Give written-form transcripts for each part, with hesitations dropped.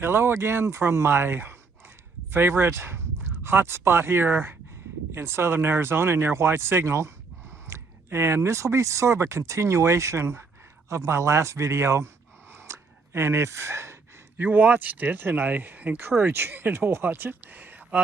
Hello again from my favorite hot spot here in southern Arizona near White Signal. And this will be sort of a continuation of my last video. And if you watched it, and I encourage you to watch it,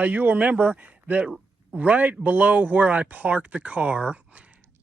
you'll remember that right below where I parked the car,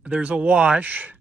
there's a wash.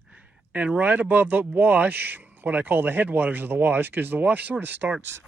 And right above the wash, what I call the headwaters of the wash, because the wash sort of starts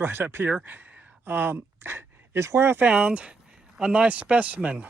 right up here, is where I found a nice specimen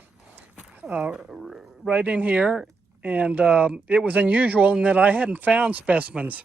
right in here. And it was unusual in that I hadn't found specimens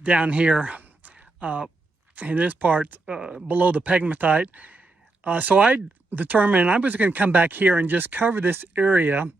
down here in this part below the pegmatite. So I determined I was going to come back here and just cover this area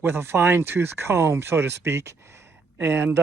with a fine-tooth comb, so to speak. And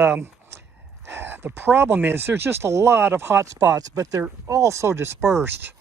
the problem is there's just a lot of hot spots, but they're all so dispersed.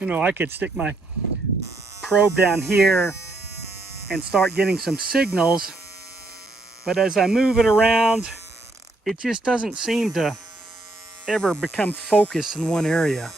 You know, I could stick my probe down here and start getting some signals, but as I move it around, it just doesn't seem to ever become focused in one area.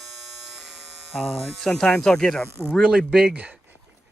Sometimes I'll get a really big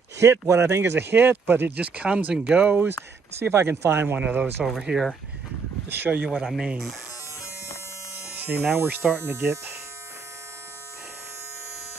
hit, what I think is a hit, but it just comes and goes. Let's see if I can find one of those over here to show you what I mean. See, now we're starting to get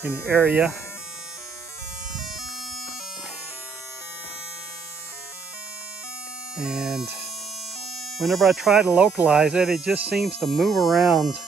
in the area. And whenever I try to localize it, it just seems to move around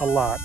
a lot.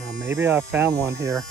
Now maybe I found one here.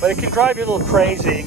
But it can drive you a little crazy.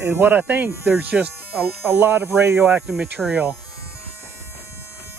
And what I think, there's just a lot of radioactive material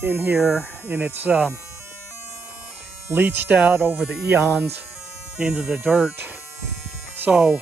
in here, and it's leached out over the eons into the dirt. So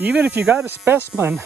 even if you got a specimen,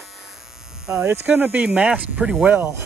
it's going to be masked pretty well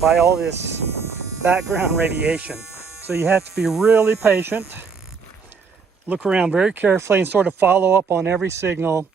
by all this background radiation. So you have to be really patient, look around very carefully, and sort of follow up on every signal.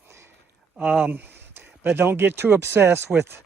But don't get too obsessed with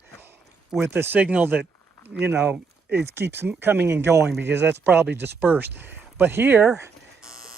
the signal that, you know, it keeps coming and going, because that's probably dispersed. But here,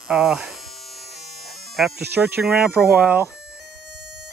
after searching around for a while,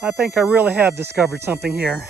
I think I really have discovered something here.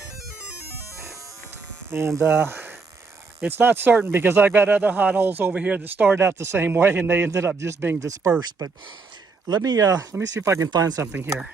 And it's not certain, because I've got other hot holes over here that started out the same way and they ended up just being dispersed. But let me see if I can find something here.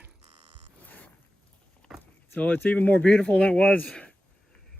So it's even more beautiful than it was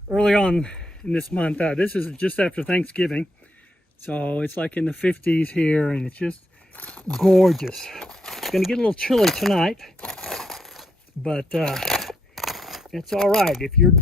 early on in this month. This is just after Thanksgiving. So it's like in the 50s here, and it's just gorgeous. It's gonna get a little chilly tonight, but it's all right. If you're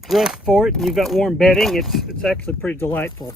dressed for it and you've got warm bedding, it's actually pretty delightful.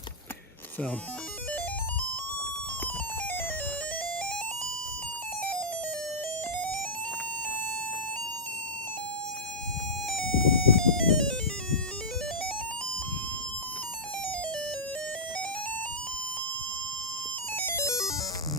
So.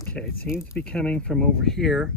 Okay, it seems to be coming from over here.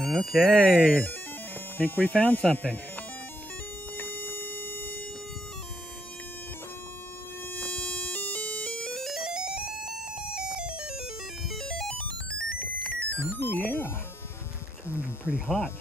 Okay, I think we found something. Oh yeah, sounding pretty hot.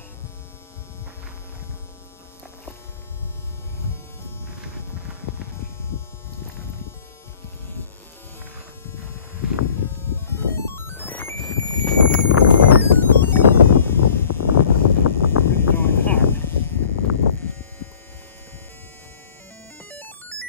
Pretty darn hot.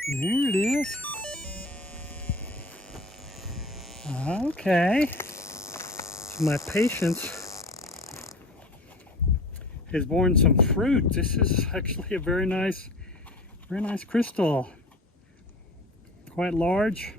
There it is. Okay. So my patience has borne some fruit. This is actually a very nice crystal. Quite large.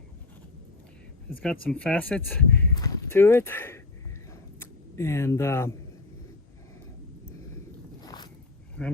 It's got some facets to it. And I'm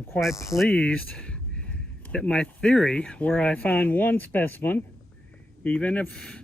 quite pleased that my theory, where I find one specimen, even if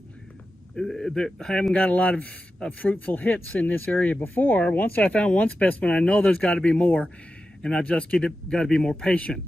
I haven't got a lot of fruitful hits in this area before, once I found one specimen, I know there's got to be more, and I just got to be more patient.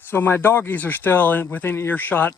So my doggies are still within earshot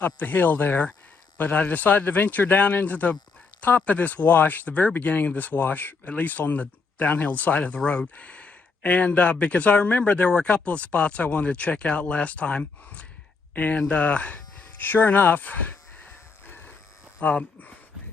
up the hill there, but I decided to venture down into the top of this wash, the very beginning of this wash, at least on the downhill side of the road. And because I remember there were a couple of spots I wanted to check out last time. And sure enough,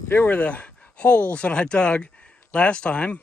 here were the holes that I dug last time.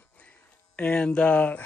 And I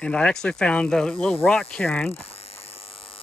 actually found a little rock cairn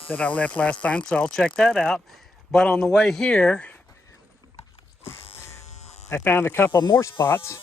that I left last time, so I'll check that out. But on the way here, I found a couple more spots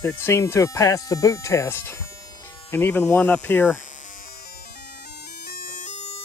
that seem to have passed the boot test. And even one up here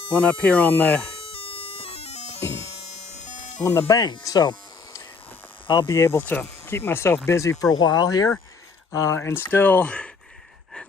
on the bank. So I'll be able to keep myself busy for a while here and still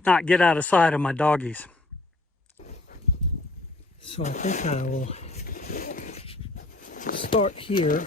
not get out of sight of my doggies. So I think I will start here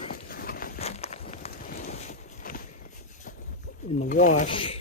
in the wash,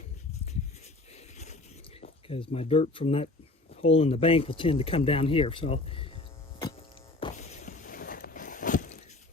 because my dirt from that hole in the bank will tend to come down here. So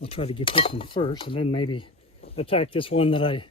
I'll try to get this one first, and then maybe attack this one that I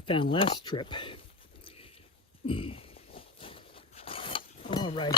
found last trip. All right,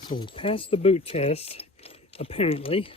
so we passed the boot test, apparently.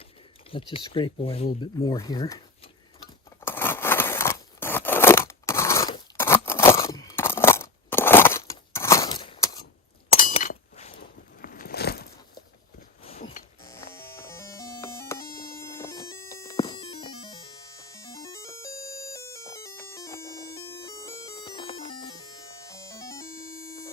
Let's just scrape away a little bit more here.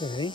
Okay.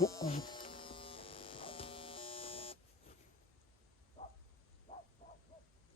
Uh-oh.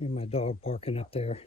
Hear my dog barking up there.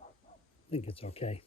I think it's okay.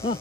Huh.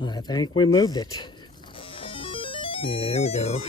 I think we moved it. Yeah, there we go.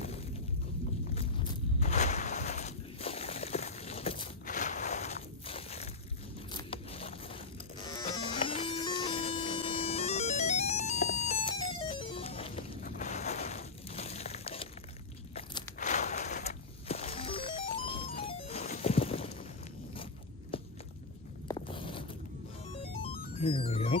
There we go.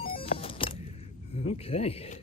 Okay.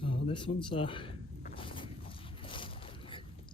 So this one's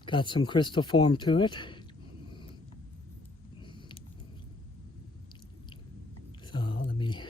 got some crystal form to it. So let me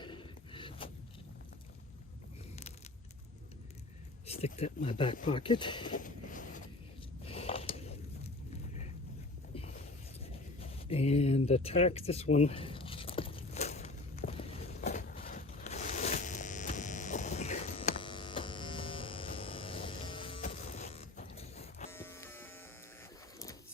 stick that in my back pocket. And attack this one.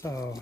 So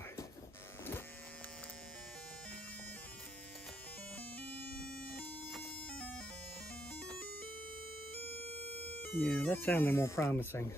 yeah, that sounded more promising.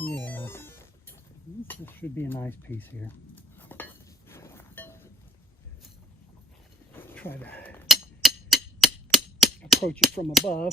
Yeah, this should be a nice piece here. Try to approach it from above.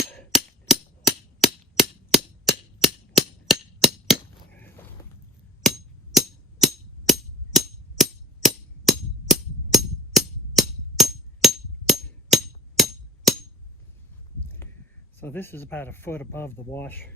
So this is about a foot above the wash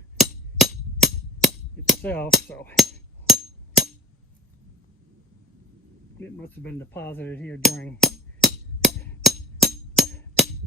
itself, so it must have been deposited here during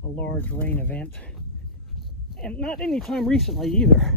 a large rain event, and not any time recently either.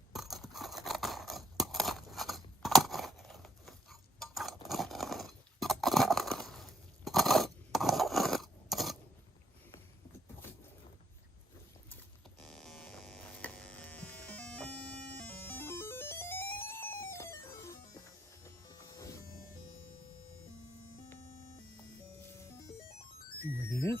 Here it is.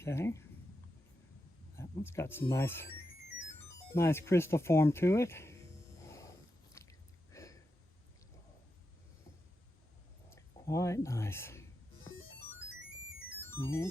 Okay. That one's got some nice crystal form to it. Quite nice.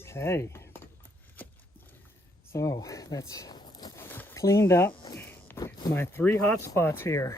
Okay. So that's cleaned up my 3 hot spots here,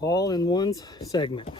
all in one segment.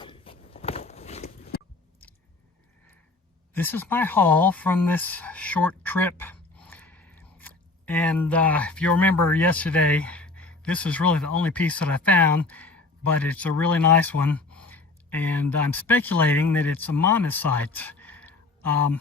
This is my haul from this short trip. And if you remember yesterday, this is really the only piece that I found, but it's a really nice one. And I'm speculating that it's a monocyte. And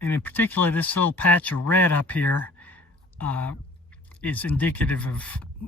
in particular, this little patch of red up here is indicative of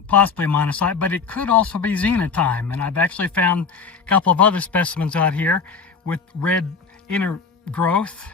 possibly a monocyte, but it could also be xenotime. And I've actually found a couple of other specimens out here with red inner growth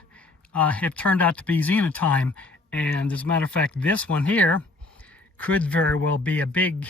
have turned out to be xenotime. And as a matter of fact, this one here could very well be a big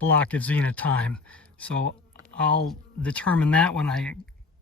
block of xenotime. So I'll determine that when I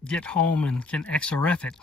get home and can XRF it.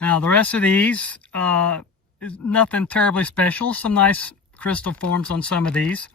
Now the rest of these is nothing terribly special. Some nice crystal forms on some of these.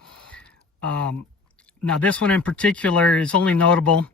Now this one in particular is only notable.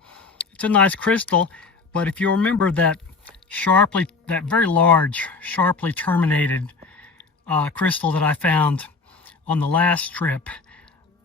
It's a nice crystal, but if you remember that very large, sharply terminated crystal that I found on the last trip,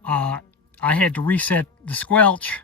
I had to reset the squelch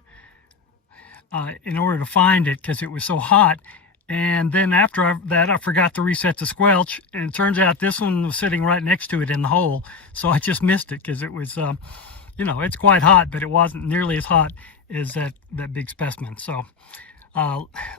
in order to find it because it was so hot. And then after that, I forgot to reset the squelch, and it turns out this one was sitting right next to it in the hole. So I just missed it because it was, you know, it's quite hot, but it wasn't nearly as hot as that big specimen. So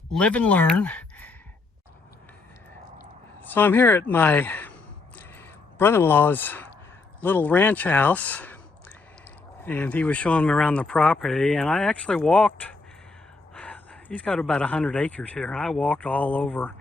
live and learn. So I'm here at my brother-in-law's little ranch house, and he was showing me around the property, and I actually walked. He's got about 100 acres here. I walked all over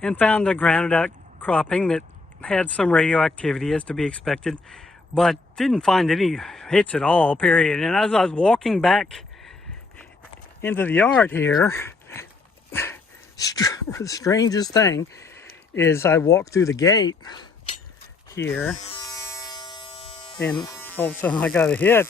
and found a grounded outcropping that had some radioactivity as to be expected, but didn't find any hits at all, period. And as I was walking back into the yard here, the strangest thing is I walked through the gate here, and all of a sudden I got a hit.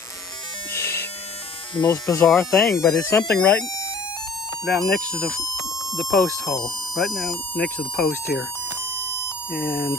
The most bizarre thing, but it's something right down next to the post hole, right now next to the post here. And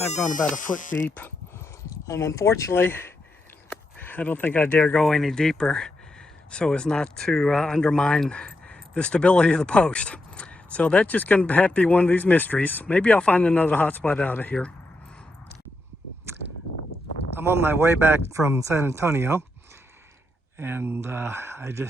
I've gone about a foot deep, and unfortunately I don't think I dare go any deeper so as not to undermine the stability of the post. So that's just going to have to be one of these mysteries. Maybe I'll find another hot spot out of here. I'm on my way back from San Antonio, and of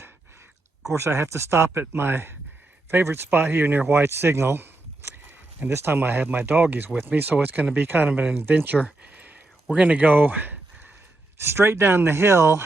course I have to stop at my favorite spot here near White Signal, and this time I have my doggies with me, so it's going to be kind of an adventure. We're going to go straight down the hill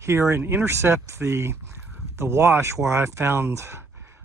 here and intercept the wash where I found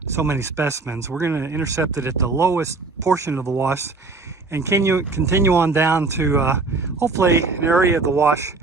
so many specimens. We're going to intercept it at the lowest portion of the wash and continue on down to hopefully an area of the wash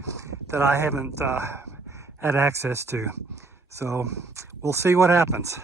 that I haven't had access to. So we'll see what happens.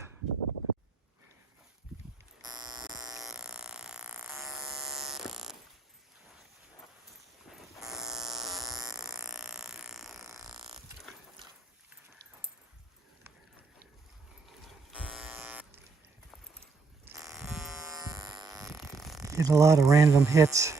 Get a lot of random hits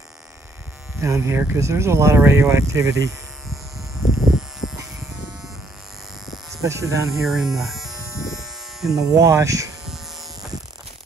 down here because there's a lot of radioactivity, especially down here in the wash.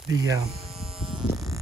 The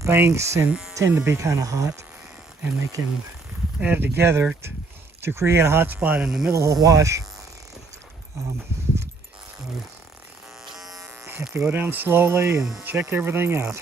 banks tend to be kind of hot, and they can add together to create a hot spot in the middle of the wash. So you have to go down slowly and check everything out.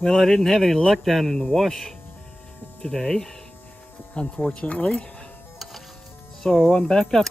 Well, I didn't have any luck down in the wash today, unfortunately. So I'm back up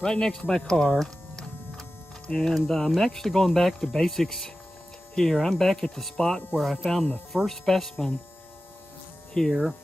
right next to my car, and I'm actually going back to basics here. I'm back at the spot where I found the first specimen here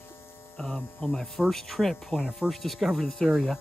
on my first trip when I first discovered this area.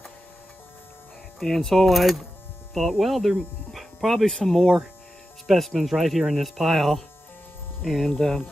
And so I thought, well, there are probably some more specimens right here in this pile. And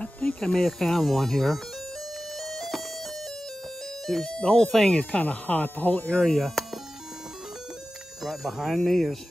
I think I may have found one here. The whole thing is kind of hot. The whole area right behind me is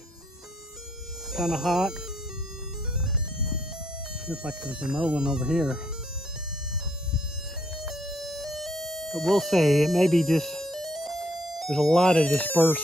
kind of hot. Looks like there's another one over here. But we'll see. It may be just, there's a lot of dispersed.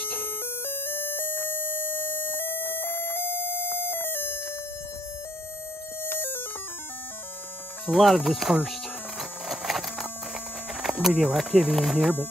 There's a lot of dispersed radioactivity in here, but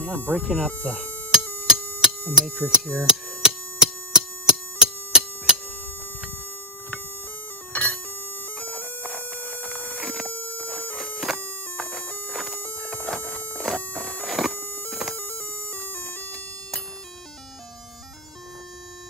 yeah, I'm breaking up the matrix here.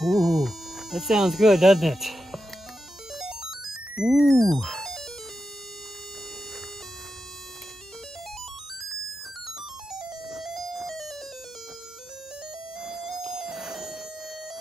Ooh, that sounds good, doesn't it? Ooh.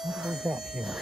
What do we got here?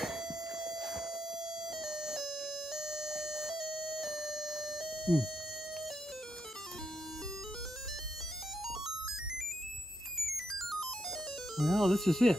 Well, this is it.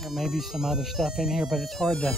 There may be some other stuff in here, but it's hard to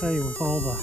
say with all the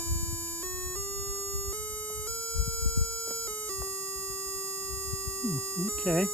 okay.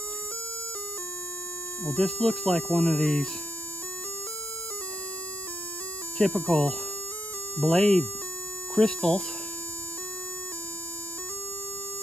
Well, this looks like one of these typical blade crystals.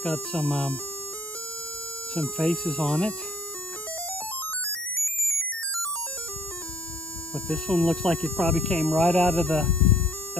Got some faces on it. But this one looks like it probably came right out of the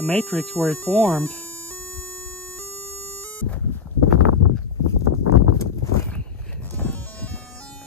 matrix where it formed.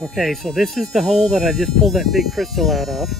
Okay, so this is the hole that I just pulled that big crystal out of.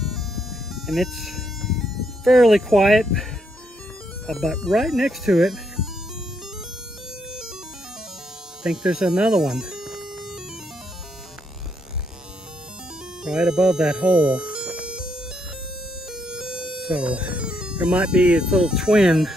And it's fairly quiet, but right next to it, I think there's another one. Right above that hole. So there might be its little twin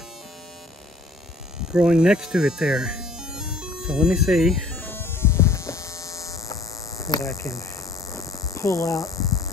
growing next to it there. So let me see what I can pull out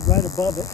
right above it.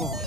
Oh,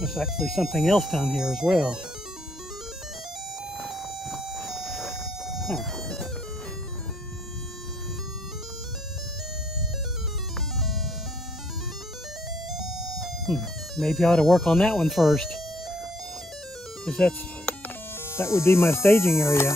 there's actually something else down here as well. Huh. Maybe I ought to work on that one first, because that would be my staging area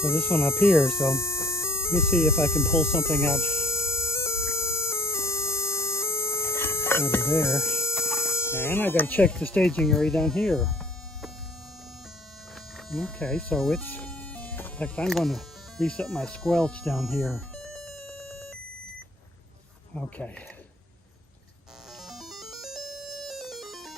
for this one up here. So let me see if I can pull something out of there. And I got to check the staging area down here. Okay, so it's like I'm going to reset my squelch down here. Okay.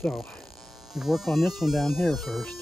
So, we work on this one down here first.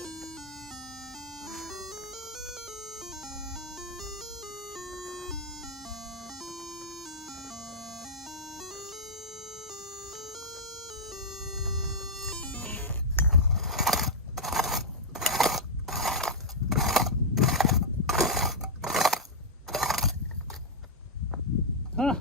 Huh,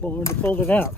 well, I already pulled it out.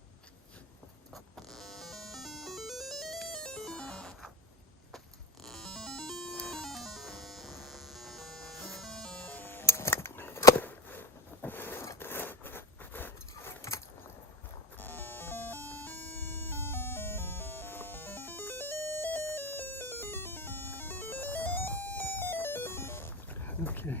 Okay.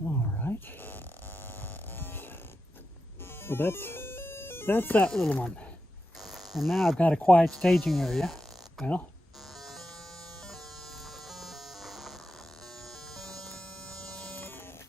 All right. So that's that little one. And now I've got a quiet staging area. Well,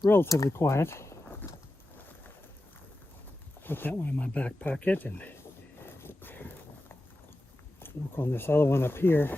relatively quiet. Put that one in my back pocket and work on this other one up here.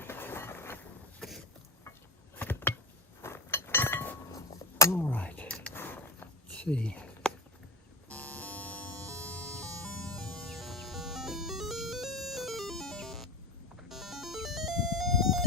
All right, let's see.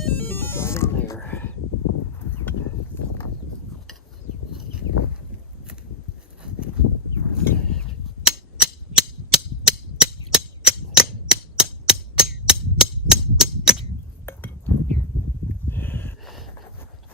It's right in there.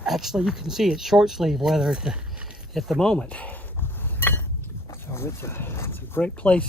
Actually, you can see it's short sleeve weather at the moment. So it's a great place.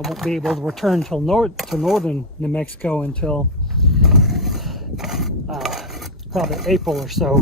I won't be able to return to northern New Mexico until probably April or so.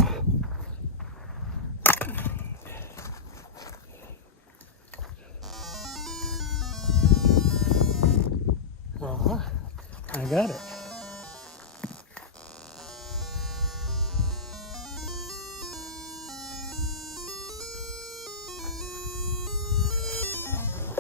I got it.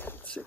Let's see.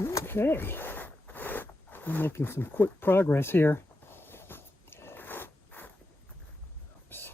Okay. I'm making some quick progress here. Oops.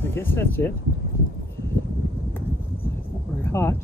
I guess that's it. Not very hot.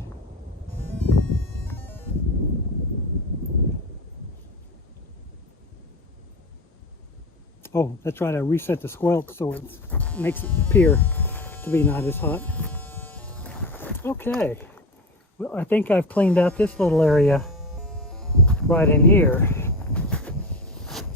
Oh, that's right, I reset the squelch so it makes it appear to be not as hot. Okay, well, I think I've cleaned out this little area right in here.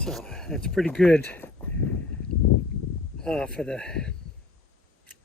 So that's pretty good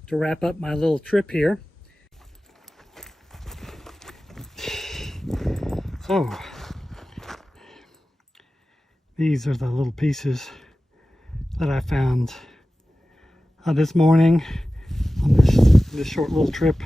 to wrap up my little trip here. So these are the little pieces that I found this morning on this short little trip.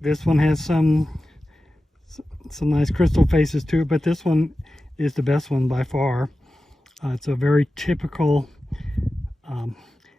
This one has some nice crystal faces to it, but this one is the best one by far. It's a very typical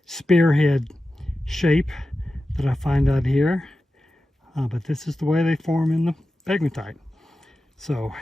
spearhead shape that I find out here, but this is the way they form in the pegmatite. So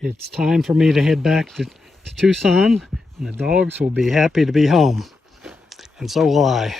it's time for me to head back to Tucson, and the dogs will be happy to be home, and so will I.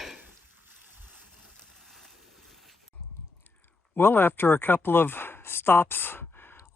Well, after a couple of stops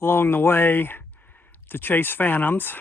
along the way to chase phantoms,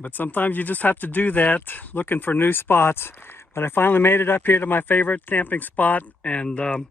but sometimes you just have to do that, looking for new spots. But I finally made it up here to my favorite camping spot and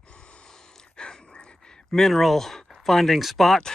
mineral finding spot.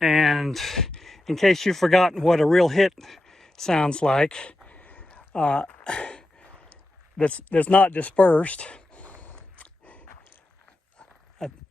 And in case you've forgotten what a real hit sounds like, that's not dispersed.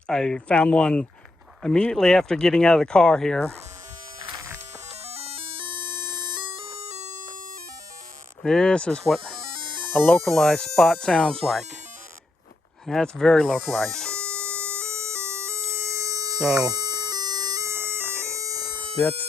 I found one immediately after getting out of the car here. This is what a localized spot sounds like. That's very localized. So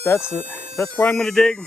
that's where I'm going to dig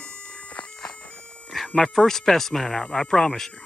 my first specimen out, I promise you.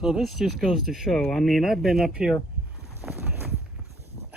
So this just goes to show, I mean, I've been up here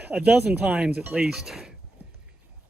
a dozen times at least,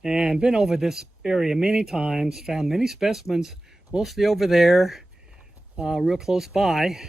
and been over this area many times, found many specimens, mostly over there, real close by,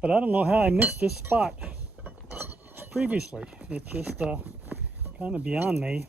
but I don't know how I missed this spot previously. It's just kind of beyond me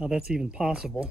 how that's even possible.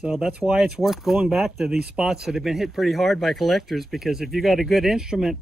So that's why it's worth going back to these spots that have been hit pretty hard by collectors, because if you got a good instrument,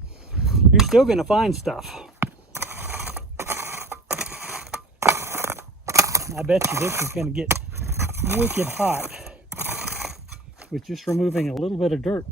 you're still going to find stuff. I bet you this is going to get wicked hot with just removing a little bit of dirt.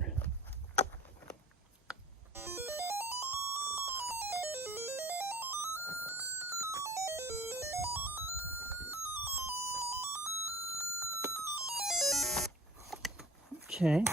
Okay.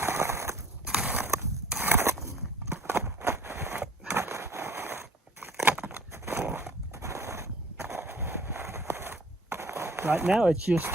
Right now it's just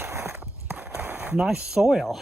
nice soil.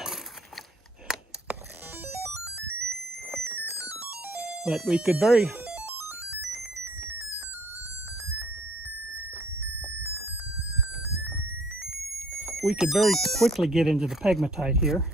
But we could very quickly get into the pegmatite here,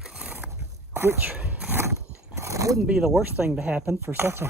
which wouldn't be the worst thing to happen for such a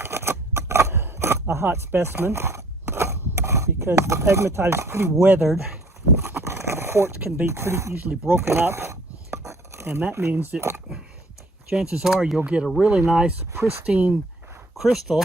hot specimen, because the pegmatite is pretty weathered. The quartz can be pretty easily broken up, and that means that chances are you'll get a really nice pristine crystal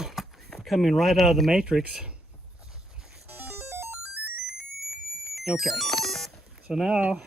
coming right out of the matrix. Okay, so now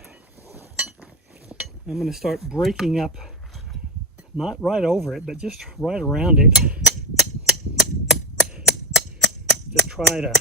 I'm going to start breaking up, not right over it, but just right around it, to try to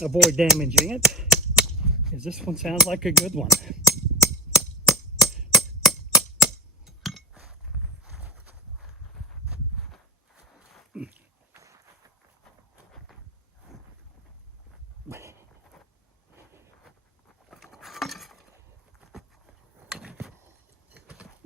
avoid damaging it, because this one sounds like a good one.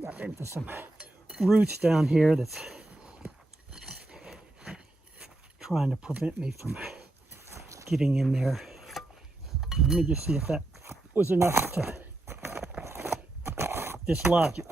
Got into some roots down here that's trying to prevent me from getting in there. Let me just see if that was enough to dislodge it.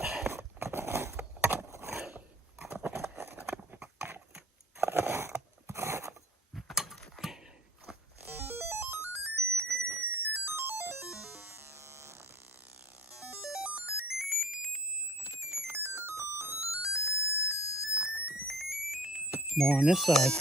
More on this side.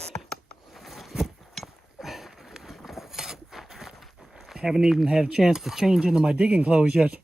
Haven't even had a chance to change into my digging clothes yet.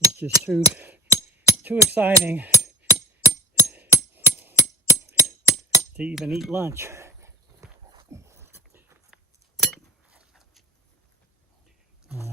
It's just too exciting to even eat lunch.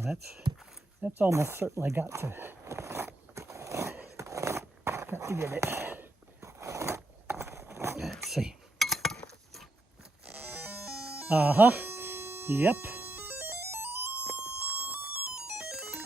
That's almost certainly got to get it. Let's see. Uh-huh. Yep.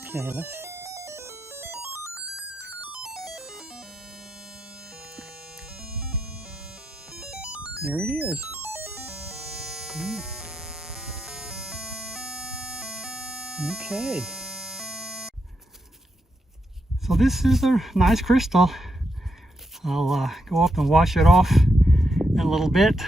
Okay, let's... There it is. Okay. So this is a nice crystal. I'll go up and wash it off in a little bit.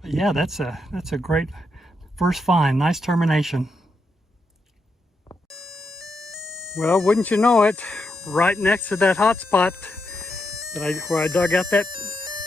But yeah, that's a great first find. Nice termination. Well, wouldn't you know it, right next to that hot spot where I dug out that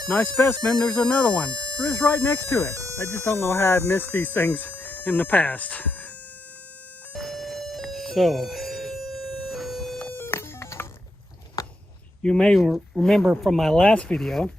nice specimen, there's another one. There is right next to it. I just don't know how I've missed these things in the past. So, you may remember from my last video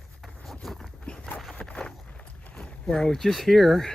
where I was just here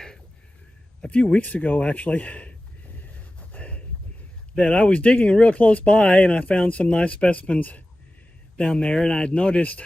a few weeks ago, actually, that I was digging real close by and I found some nice specimens down there, and I'd noticed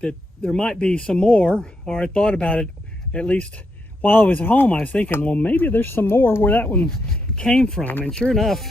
that there might be some more, or I thought about it at least while I was at home. I was thinking, well, maybe there's some more where that one came from, and sure enough,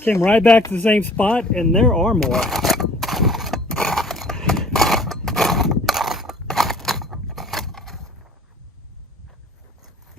came right back to the same spot, and there are more.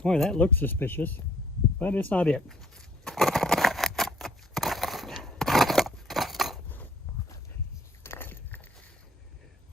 Boy, that looks suspicious, but it's not it.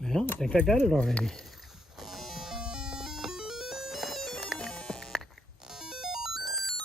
Well, I think I got it already.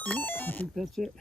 Yeah, I think that's it.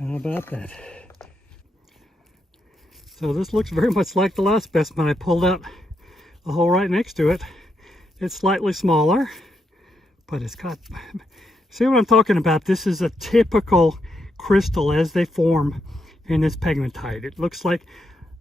How about that? So this looks very much like the last specimen. I pulled out a hole right next to it. It's slightly smaller, but it's got... See what I'm talking about? This is a typical crystal as they form in this pegmatite. It looks like,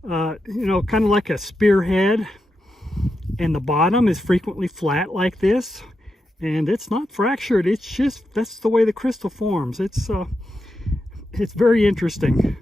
you know, kind of like a spearhead, and the bottom is frequently flat like this, And it's not fractured, it's just, that's the way the crystal forms. It's very interesting.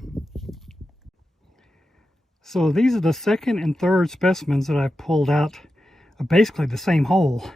So these are the second and third specimens that I've pulled out of basically the same hole.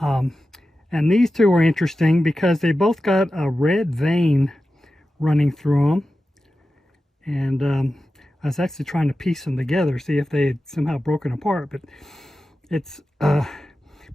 And these two are interesting because they both got a red vein running through them. And I was actually trying to piece them together, see if they had somehow broken apart. But it's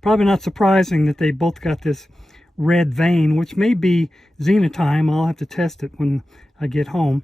probably not surprising that they both got this red vein, which may be xenotime. I'll have to test it when I get home.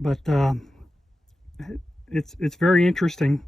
But it's very interesting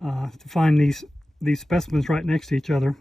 to find these specimens right next to each other.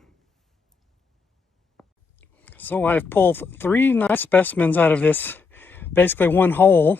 So I've pulled 3 nice specimens out of this, basically one hole,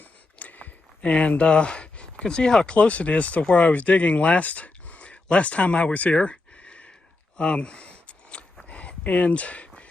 and you can see how close it is to where I was digging last time I was here. And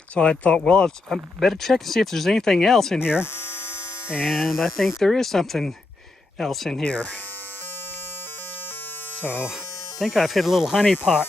so I thought, well, I better check and see if there's anything else in here, and I think there is something else in here. So I think I've hit a little honey pot.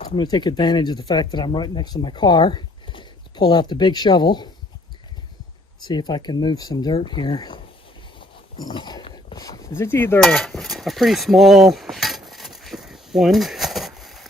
I'm going to take advantage of the fact that I'm right next to my car to pull out the big shovel, see if I can move some dirt here. It's either a pretty small one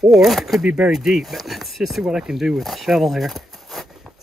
or it could be buried deep, but let's just see what I can do with the shovel here.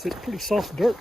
It's pretty soft dirt.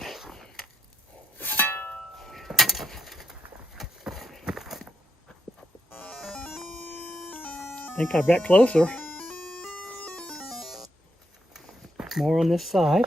I think I got closer. More on this side.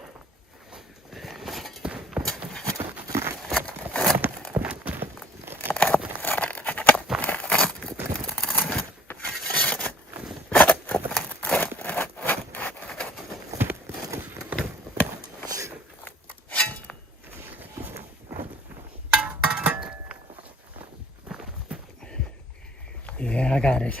Yeah, I got it.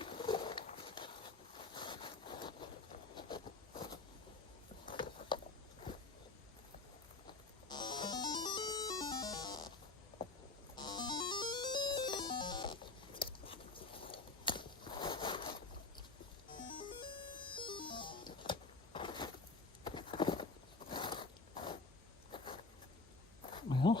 Well,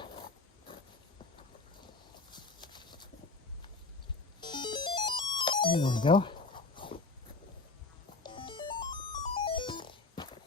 there we go.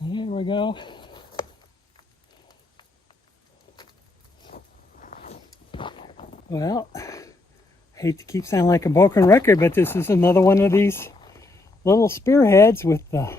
There we go. Well, I hate to keep sounding like a broken record, but this is another one of these little spearheads with the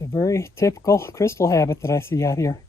very typical crystal habit that I see out here.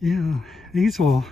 Yeah, these will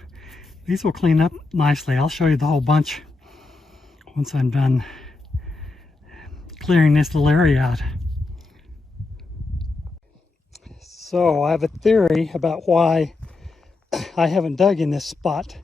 clean up nicely. I'll show you the whole bunch once I'm done clearing this little area out. So I have a theory about why I haven't dug in this spot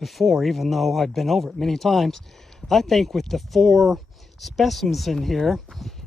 before, even though I've been over it many times. I think with the 4 specimens in here,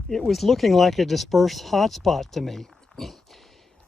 it was looking like a dispersed hotspot to me,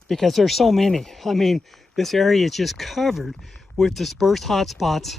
because there's so many. I mean, this area is just covered with dispersed hotspots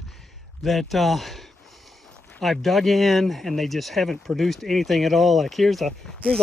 that I've dug in, and they just haven't produced anything at all. Like here's a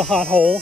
hot hole,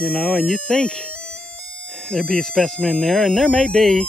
you know, and you'd think there'd be a specimen in there, and there may be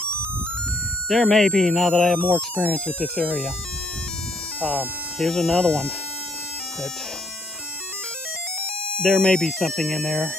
now that I have more experience with this area. Here's another one that there may be something in there.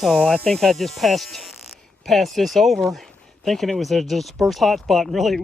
So I think I just passed this over thinking it was a dispersed hotspot, and really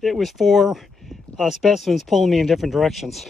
it was 4 specimens pulling me in different directions.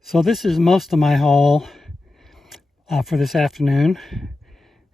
So this is most of my haul for this afternoon,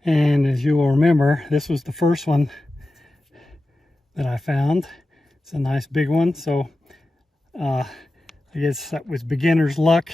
and as you will remember, this was the first one that I found. It's a nice big one, so I guess that was beginner's luck,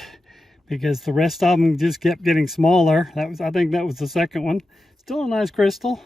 because the rest of them just kept getting smaller. I think that was the second one. Still a nice crystal.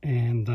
And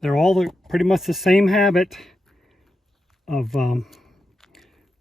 they're all pretty much the same habit of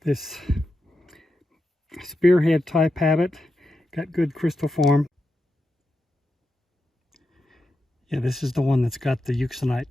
this spearhead type habit. Got good crystal form. Yeah, this is the one that's got the euxenite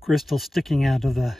crystal sticking out of the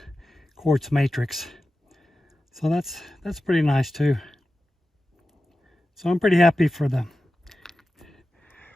quartz matrix. So that's pretty nice too. So I'm pretty happy for the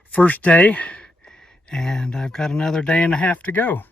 first day, and I've got another day and a half to go.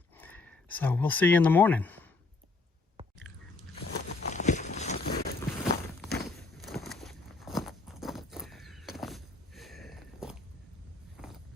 So we'll see you in the morning.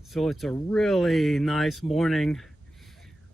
So it's a really nice morning,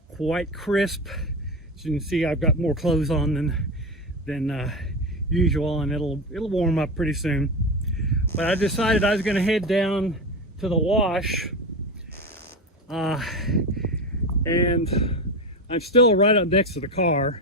quite crisp. As you can see, I've got more clothes on than usual, and it'll warm up pretty soon. But I decided I was going to head down to the wash, and I'm still right up next to the car.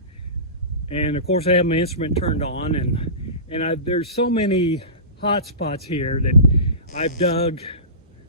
And of course, I have my instrument turned on, and there's so many hot spots here that I've dug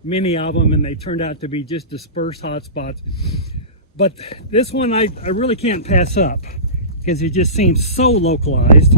many of them, and they turned out to be just dispersed hot spots. But this one I really can't pass up because it just seems so localized.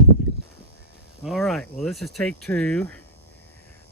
All right, well, this is take two.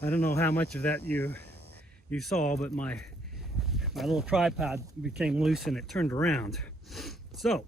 I don't know how much of that you saw, but my little tripod became loose and it turned around. So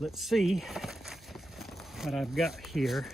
let's see what I've got here.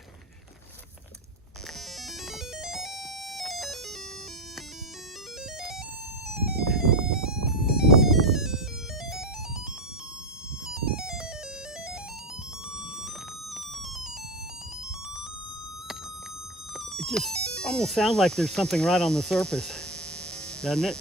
It just almost sounds like there's something right on the surface, doesn't it?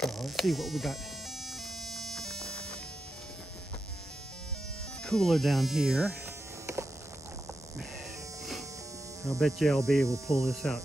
So let's see what we got. It's cooler down here. I'll bet you I'll be able to pull this out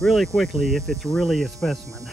really quickly if it's really a specimen.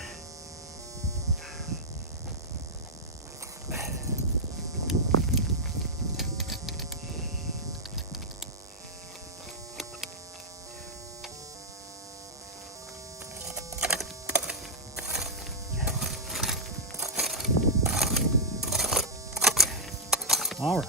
All right.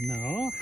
No.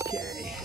Okay.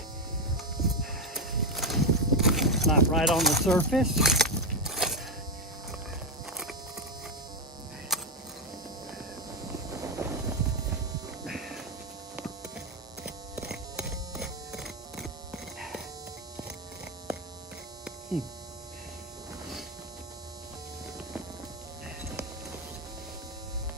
Not right on the surface.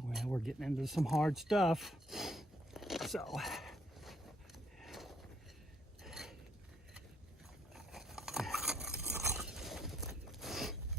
Well, we're getting into some hard stuff. So I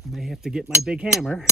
may have to get my big hammer.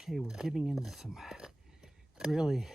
Okay, we're getting into some really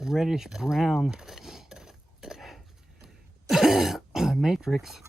reddish brown matrix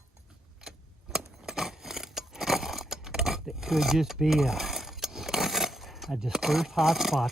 that could just be a dispersed hotspot.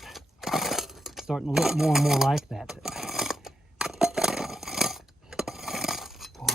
Starting to look more and more like that. Boy.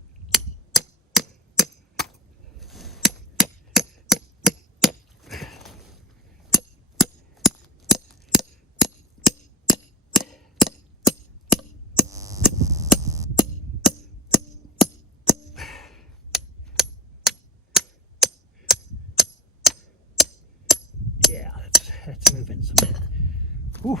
Whew.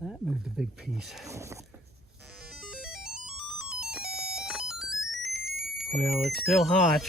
That moved a big piece. Well, it's still hot.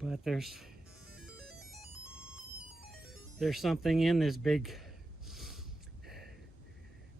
But there's something in this big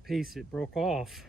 piece that broke off.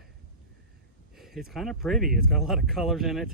It's kind of pretty. It's got a lot of colors in it.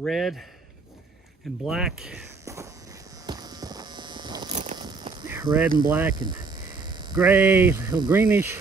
Red and black. Red and black and gray, a little greenish.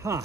Huh.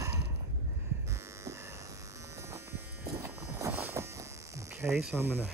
Okay, so I'm gonna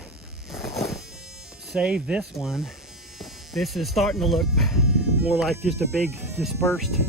save this one. This is starting to look more like just a big dispersed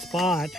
spot.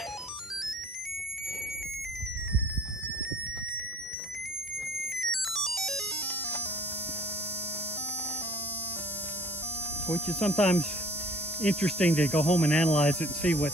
Which is sometimes interesting to go home and analyze it and see what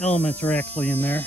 elements are actually in there.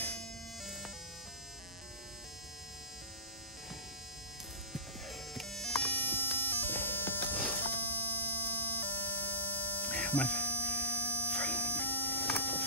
My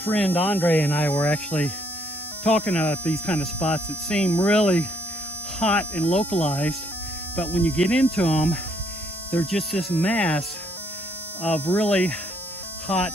friend Andre and I were actually talking about these kind of spots that seem really hot and localized, but when you get into them, they're just this mass of really hot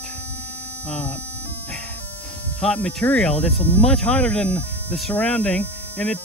hot material that's much hotter than the surrounding,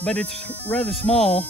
but it's rather small,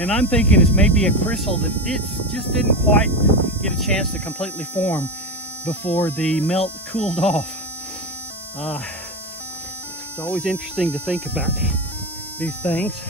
and I'm thinking it's maybe a crystal that it just didn't quite get a chance to completely form before the melt cooled off. It's always interesting to think about these things.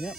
Yep.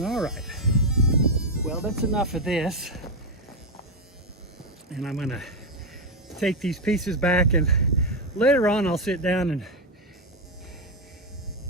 All right. Well, that's enough of this. And I'm gonna take these pieces back, and later on I'll sit down and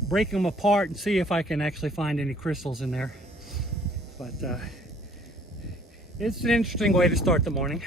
break them apart and see if I can actually find any crystals in there. But it's an interesting way to start the morning.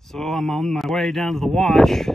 So I'm on my way down to the wash,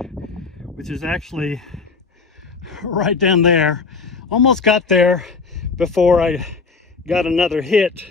which is actually right down there. Almost got there before I got another hit.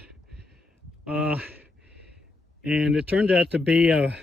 And it turned out to be a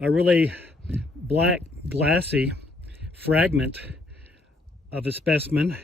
really black glassy fragment of a specimen.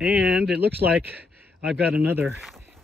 And it looks like I've got another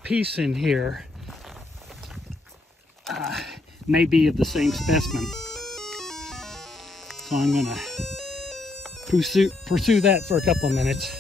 piece in here, maybe of the same specimen. So I'm gonna pursue that for a couple of minutes.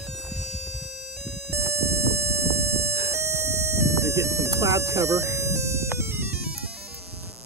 I get some cloud cover,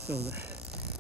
so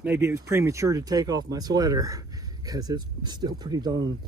maybe it was premature to take off my sweater because it's still pretty darn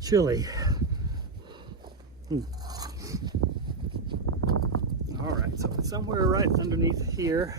chilly. All right, so it's somewhere right underneath here.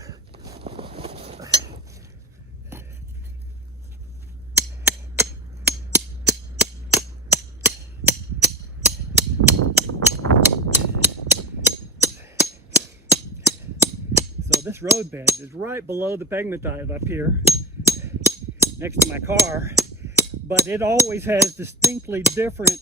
This roadbed is right below the pegmatite up here next to my car, but it always has distinctly different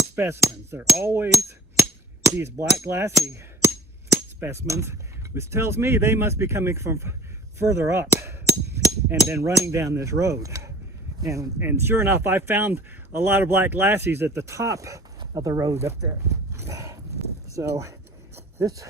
specimens. They're always these black glassy specimens, which tells me they must be coming from further up and then running down this road. And sure enough, I found a lot of black glassies at the top of the road up there. So this,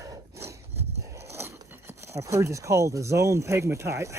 I've heard it's called a zone pegmatite,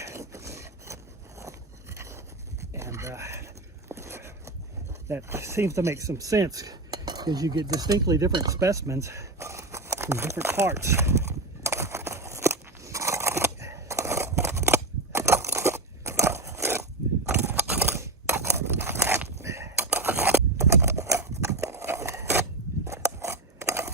and that seems to make some sense because you get distinctly different specimens from different parts.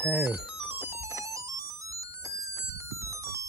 Okay.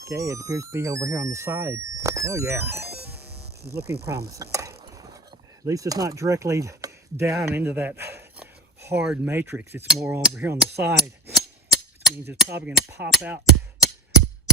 Okay, it appears to be over here on the side. Oh yeah, this is looking promising. At least it's not directly down into that hard matrix. It's more over here on the side, which means it's probably going to pop out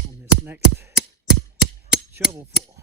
on this next shovelful.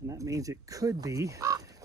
And that means it could be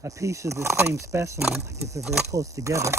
a piece of the same specimen because they're very close together.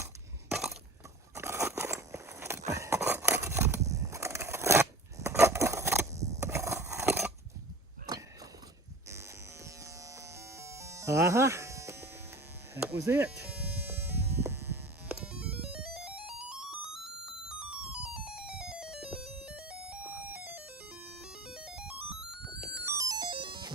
Uh-huh. That was it.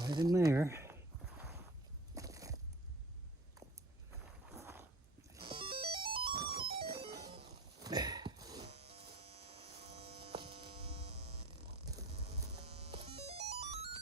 Right in there.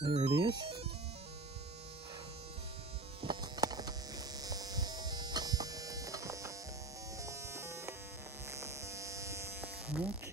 There it is.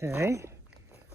Okay,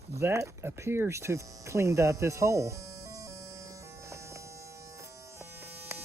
that appears to have cleaned out this hole.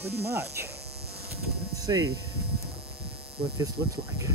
Pretty much. Let's see what this looks like.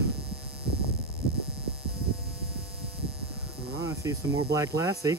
Oh, I see some more black glassy.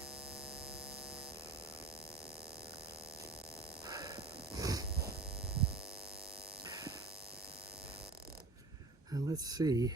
And let's see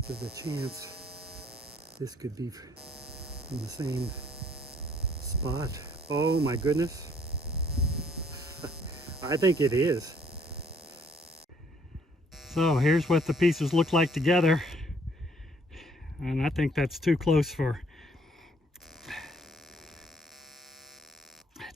if there's a chance this could be in the same spot. Oh my goodness. I think it is. So here's what the pieces look like together. And I think that's too close for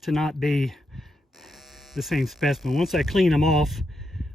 to not be the same specimen. Once I clean them off,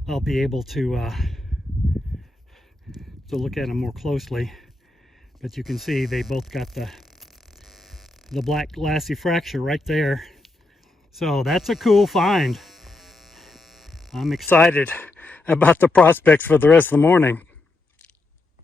I'll be able to look at them more closely. But you can see they both got the black glassy fracture right there. So that's a cool find. I'm excited about the prospects for the rest of the morning.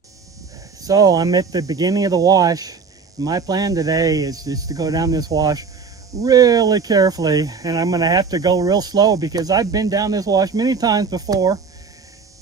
So I'm at the beginning of the wash. My plan today is just to go down this wash really carefully, and I'm going to have to go real slow because I've been down this wash many times before,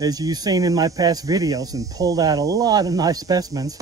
as you've seen in my past videos, and pulled out a lot of nice specimens.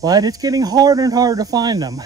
But it's getting harder and harder to find them.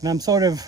And I'm sort of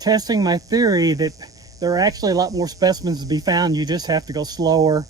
testing my theory that there are actually a lot more specimens to be found. You just have to go slower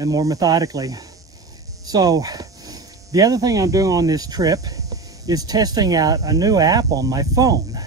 and more methodically. So the other thing I'm doing on this trip is testing out a new app on my phone.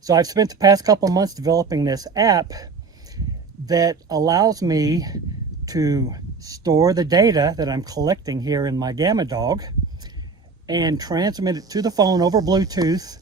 So I've spent the past couple months developing this app that allows me to store the data that I'm collecting here in my gammaDog and transmit it to the phone over Bluetooth.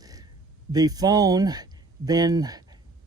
The phone then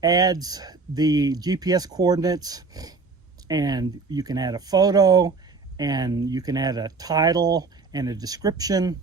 adds the GPS coordinates, and you can add a photo, and you can add a title and a description,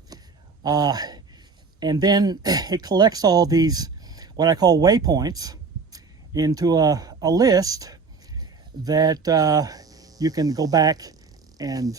and then it collects all these what I call waypoints into a list that you can go back and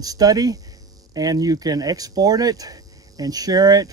study, and you can export it and share it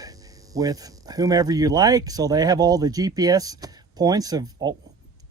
with whomever you like. So they have all the GPS points of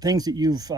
things that you've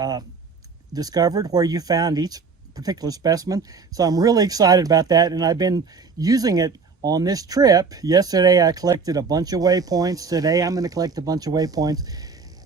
discovered, where you found each particular specimen. So I'm really excited about that, and I've been using it on this trip. Yesterday I collected a bunch of waypoints. Today I'm going to collect a bunch of waypoints,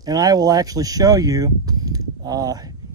and I will actually show you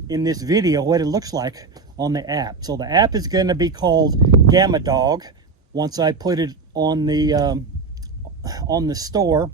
in this video what it looks like on the app. So the app is going to be called gammaDog once I put it on the store.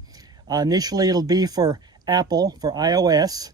Initially it'll be for Apple, for iOS,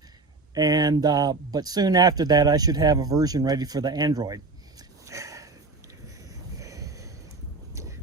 and but soon after that I should have a version ready for the Android.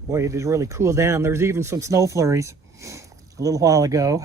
Boy, it is really cooled down. There's even some snow flurries a little while ago.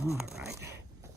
All right,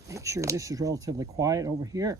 make sure this is relatively quiet over here,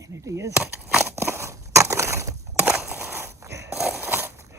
and it is.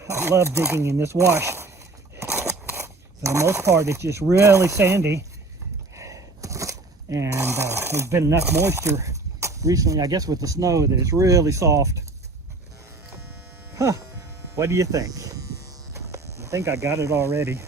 I love digging in this wash. For the most part, it's just really sandy. And there's been enough moisture recently, I guess with the snow, that it's really soft. Huh, what do you think? I think I got it already.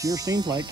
Sure seems like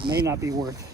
it may not be worth.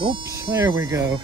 Oops, there we go.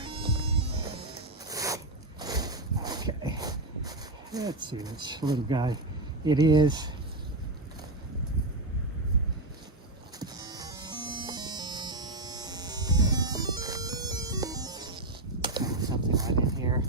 Okay, let's see this little guy. It is something right in here.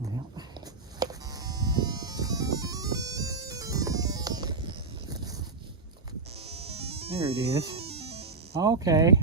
Well, there it is. Okay,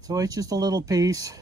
so it's just a little piece,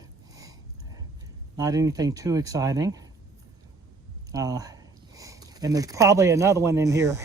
not anything too exciting. And there's probably another one in here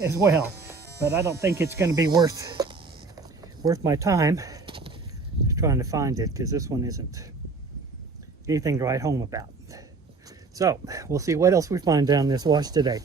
as well, but I don't think it's going to be worth my time trying to find it, because this one isn't anything to write home about. So we'll see what else we find down this wash today.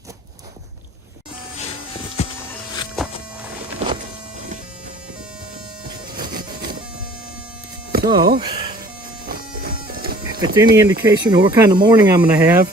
So if it's any indication of what kind of morning I'm going to have,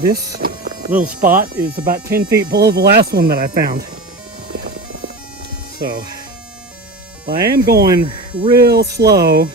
this little spot is about 10 feet below the last one that I found. So I am going real slow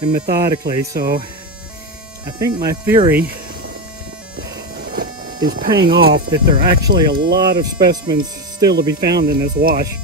and methodically, so I think my theory is paying off, that there are actually a lot of specimens still to be found in this wash.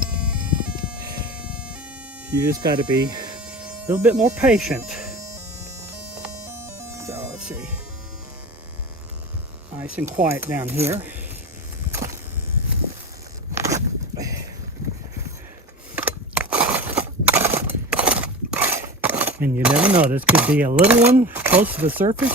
You just got to be a little bit more patient. So let's see. Nice and quiet down here. And you never know, this could be a little one close to the surface,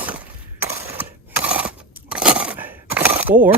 or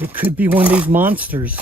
it could be one of these monsters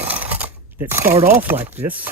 that start off like this,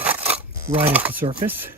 right at the surface,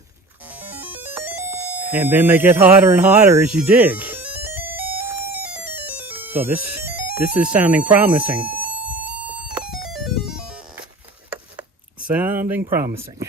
and then they get hotter and hotter as you dig. So this is sounding promising. Sounding promising.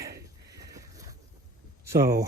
So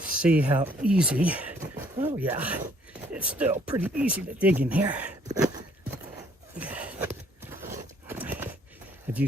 see how easy. Oh yeah, it's still pretty easy to dig in here. As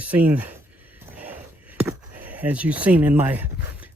you've seen in my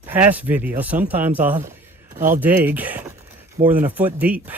past video, sometimes I'll dig more than a foot deep,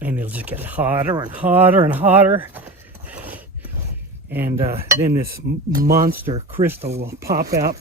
and it'll just get hotter and hotter and hotter, and then this monster crystal will pop out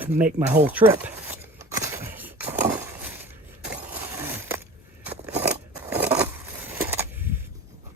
and make my whole trip.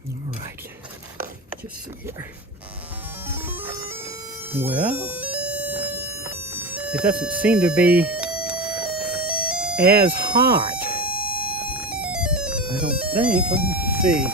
All right, just see here. Well, it doesn't seem to be as hot, I don't think. Let me see.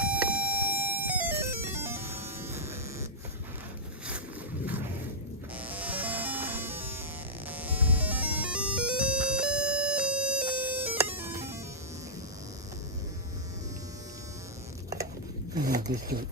Just a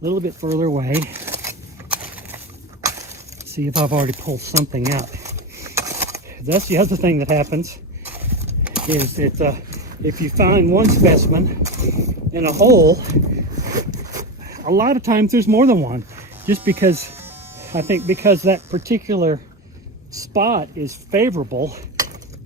little bit further away. See if I've already pulled something out. That's the other thing that happens, is that if you find one specimen in a hole, a lot of times there's more than one, just because I think because that particular spot is favorable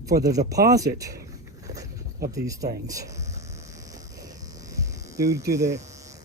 for the deposit of these things due to the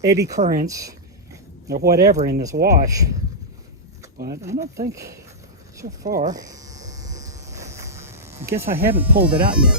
eddy currents or whatever in this wash. But I don't think so far. I guess I haven't pulled it out yet.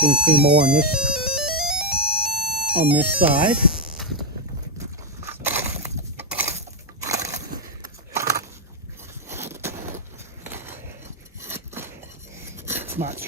Seems to be more on this side.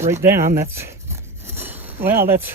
right down. That's, well, that's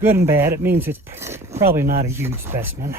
good and bad. It means it's probably not a huge specimen.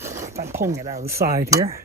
If I'm pulling it out of the side here.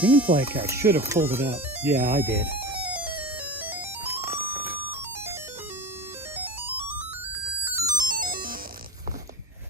Seems like I should have pulled it out. Yeah, I did.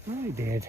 I did.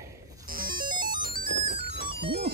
Oh,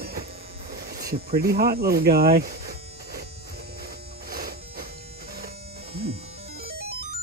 it's a pretty hot little guy.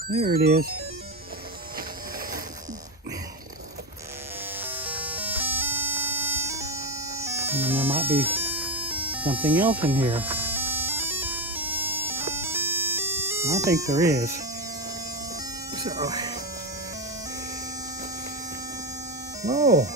There it is. And there might be something else in here. I think there is. So, oh,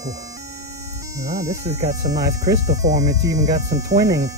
well, this has got some nice crystal form. It's even got some twinning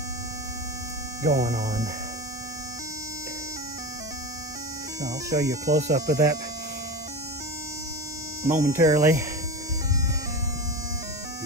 going on. So I'll show you a close-up of that momentarily.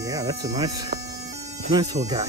Yeah, that's a nice little guy.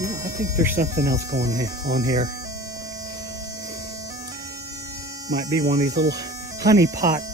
Yeah, I think there's something else going on here. Might be one of these little honey pots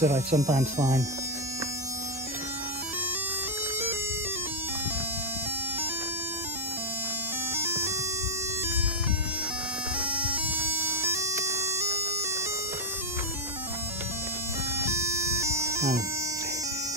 that I sometimes find.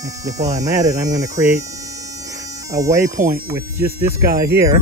Actually, while I'm at it, I'm going to create a waypoint with just this guy here.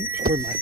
Oops, where'd my...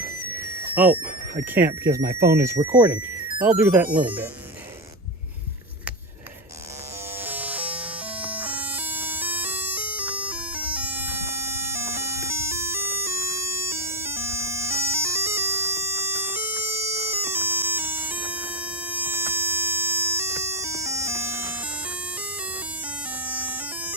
Oh, I can't because my phone is recording. I'll do that in a little bit.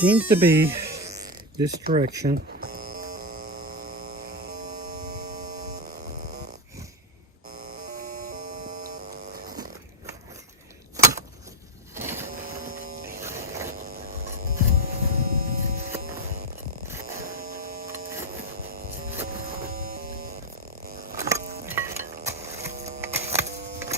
Seems to be this direction.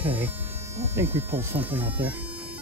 Okay, I think we pulled something out there.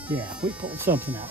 Yeah, we pulled something out.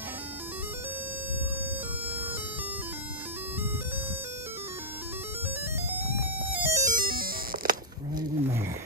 Right in there.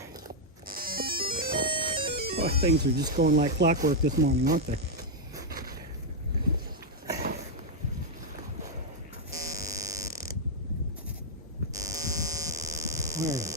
Boy, things are just going like clockwork this morning, aren't they? Where is it?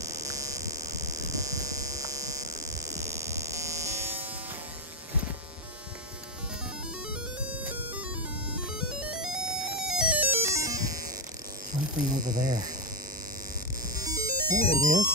Something over there. There it is.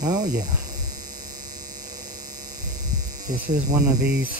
Oh yeah. This is one of these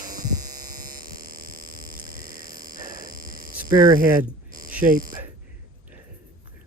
spearhead shape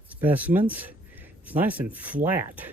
specimens. It's nice and flat,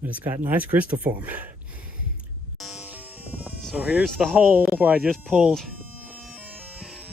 but it's got nice crystal form. So here's the hole where I just pulled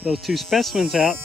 those two specimens out,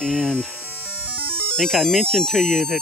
and I think I mentioned to you that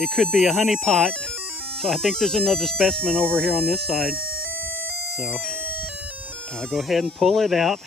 it could be a honey pot. So I think there's another specimen over here on this side. So I'll go ahead and pull it out.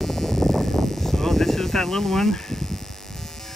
So this is that little one,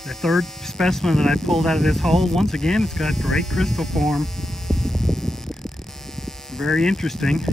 the third specimen that I pulled out of this hole. Once again, it's got great crystal form. Very interesting.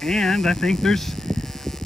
And I think there's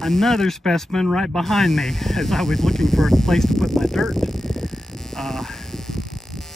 another specimen right behind me as I was looking for a place to put my dirt.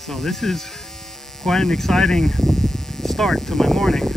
So this is quite an exciting start to my morning.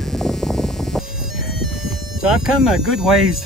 So I've come a good ways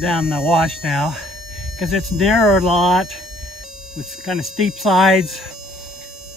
down the wash now because it's narrowed a lot with kind of steep sides,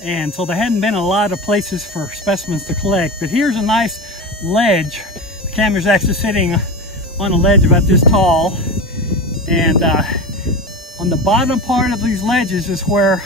and so there hadn't been a lot of places for specimens to collect. But here's a nice ledge. The camera's actually sitting on a ledge about this tall, and on the bottom part of these ledges is where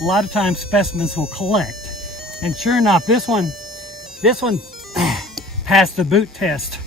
a lot of times specimens will collect. And sure enough, this one passed the boot test.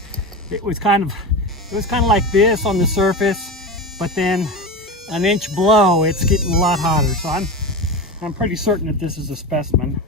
It was kind of like this on the surface, but then an inch below it's getting a lot hotter. So I'm pretty certain that this is a specimen.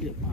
Get my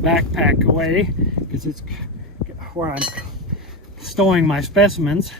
backpack away because it's where I'm storing my specimens.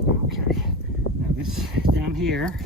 Okay, now this down here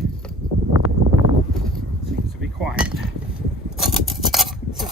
seems to be quiet. So,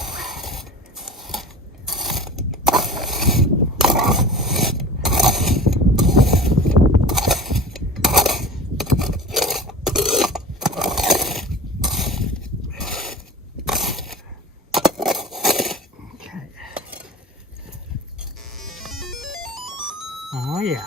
oh yeah.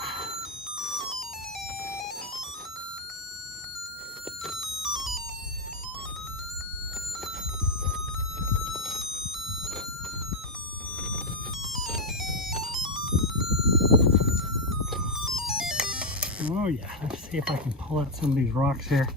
Oh yeah. Let's see if I can pull out some of these rocks here.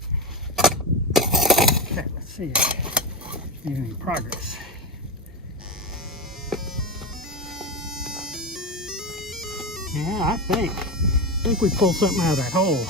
Okay, let's see if there's any progress. Yeah, I think we pulled something out of that hole.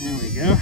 There we go.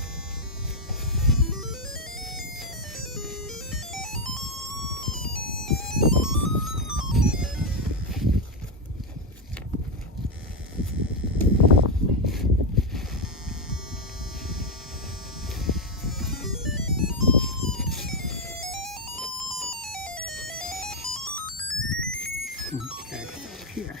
Okay, over here.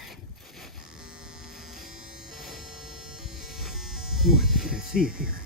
Ooh, I think I see it here.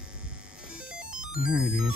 There it is.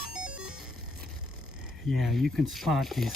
Yeah, you can spot these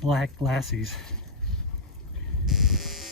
black glassies. This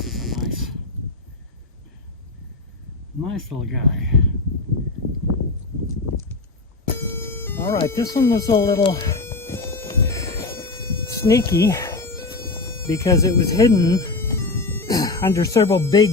is a nice little guy. All right, this one was a little sneaky because it was hidden under several big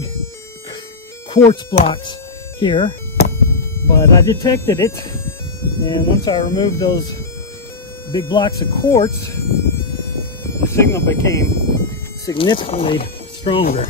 quartz blocks here, but I detected it, and once I removed those big blocks of quartz, the signal became significantly stronger.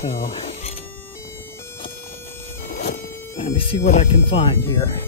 So let me see what I can find here.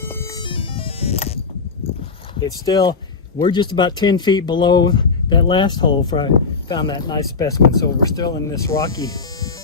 It's still, we're just about 10 feet below that last hole where I found that nice specimen, so we're still in this rocky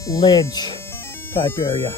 ledge type area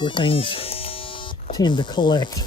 where things tend to collect.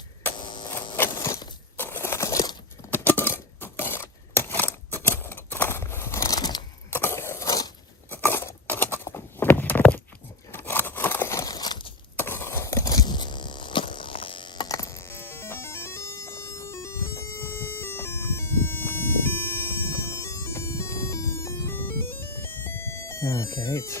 Okay, it's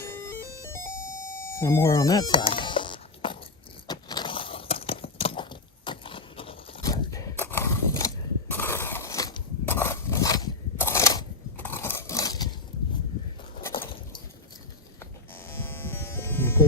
somewhere on that side.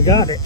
we got it.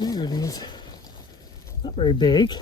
There it is. Not very big.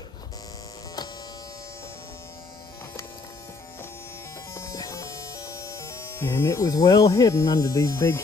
And it was well hidden under these big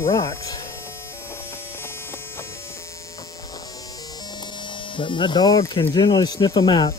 rocks. But my dog can generally sniff them out.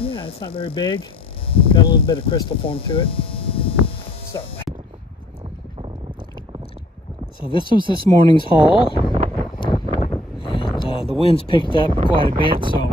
Yeah, it's not very big. Got a little bit of crystal form to it. So this was this morning's haul. And the wind's picked up quite a bit, so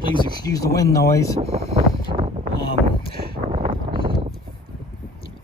please excuse the wind noise.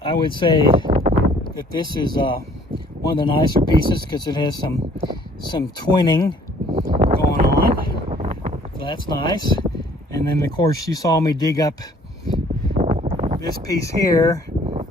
I would say that this is one of the nicer pieces because it has some twinning going on. So that's nice. And then of course you saw me dig up this piece here,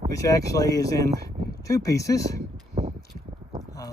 which actually is in two pieces.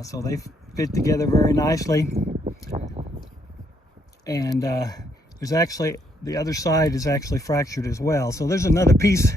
So they fit together very nicely. And there's actually, the other side is actually fractured as well. So there's another piece,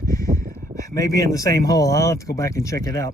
maybe in the same hole. I'll have to go back and check it out.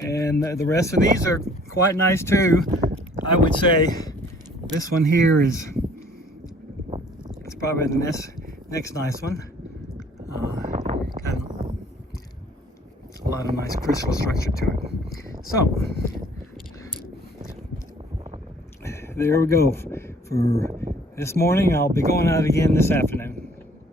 And the rest of these are quite nice too. I would say this one here is, it's probably the next nice one. A lot of nice crystal structure to it. So there we go for this morning. I'll be going out again this afternoon.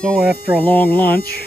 So after a long lunch,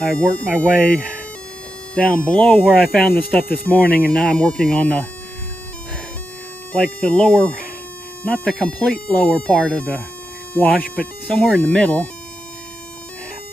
I worked my way down below where I found the stuff this morning, and now I'm working on the lower, not the complete lower part of the wash, but somewhere in the middle.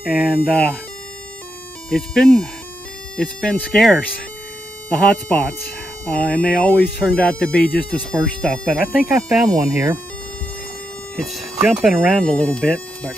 And it's been scarce, the hot spots, and they always turned out to be just dispersed stuff. But I think I found one here. It's jumping around a little bit, but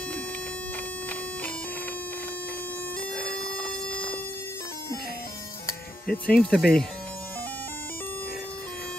it seems to be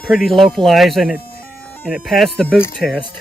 pretty localized, and it passed the boot test.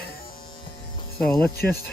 So let's just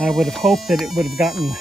I would have hoped that it would have gotten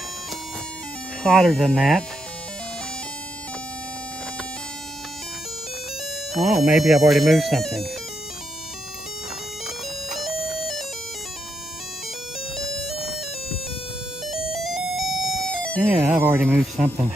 hotter than that. Oh, maybe I've already moved something. Yeah, I've already moved something.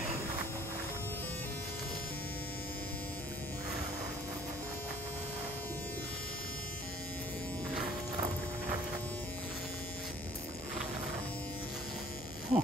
Huh.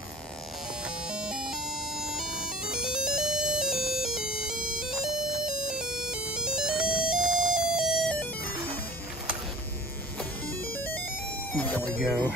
There we go.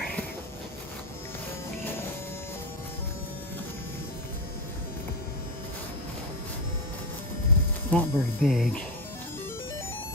Not very big.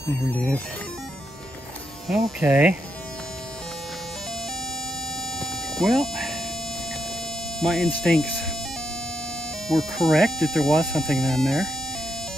There it is. Okay. Well, my instincts were correct that there was something down there.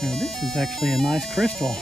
Now this is actually a nice crystal.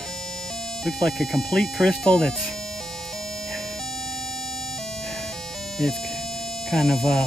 Looks like a complete crystal that's kind of a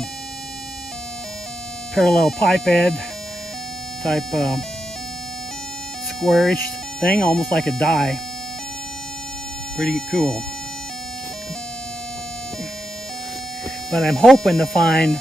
parallel pipe head type squarish thing, almost like a die. Pretty cool. but I'm hoping to find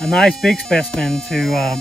a nice big specimen to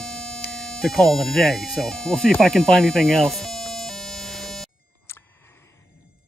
call it a day. So we'll see if I can find anything else.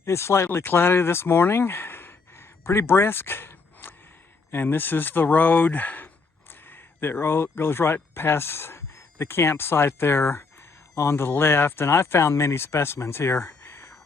It's slightly cloudy this morning, pretty brisk, and this is the road that goes right past the campsite there on the left. And I found many specimens here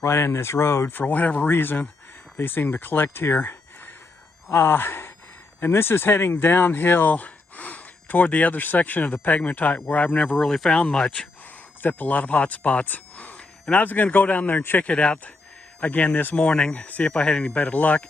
right in this road. For whatever reason, they seem to collect here. And this is heading downhill toward the other section of the pegmatite where I've never really found much, except a lot of hot spots. And I was going to go down there and check it out again this morning, see if I had any better luck.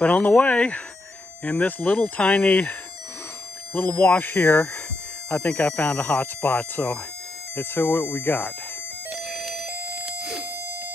But on the way, in this little tiny little wash here, I think I found a hot spot. So let's see what we got.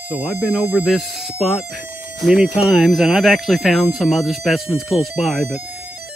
So I've been over this spot many times, and I've actually found some other specimens close by, but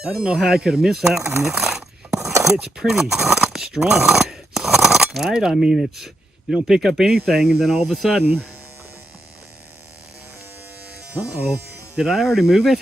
I don't know how I could have missed that one. It's pretty strong, right? I mean, you don't pick up anything, and then all of a sudden, uh-oh, did I already move it?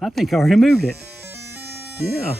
I think I already moved it. Yeah,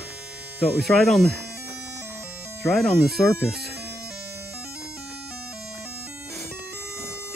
so it was right on the surface.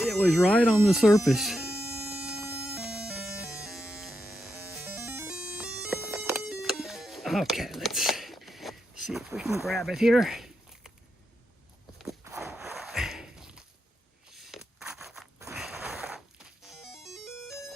It was right on the surface. Okay, let's see if we can grab it here.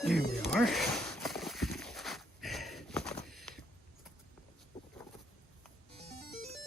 Here we are.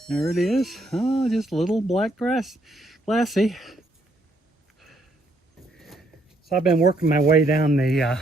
There it is. Oh, just a little black glassy. So I've been working my way down the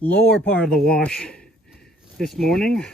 lower part of the wash this morning.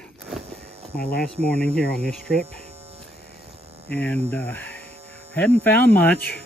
My last morning here on this trip. And hadn't found much.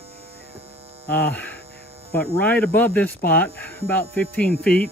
But right above this spot, about 15 feet,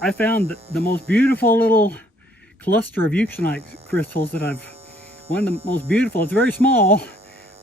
I found the most beautiful little cluster of euxenite crystals that one of the most beautiful. It's very small,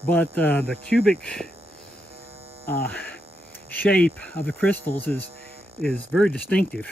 but the cubic shape of the crystals is very distinctive.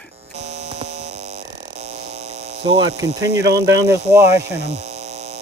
So I've continued on down this wash, and I'm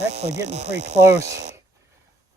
actually getting pretty close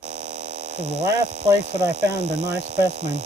to the last place that I found a nice specimen.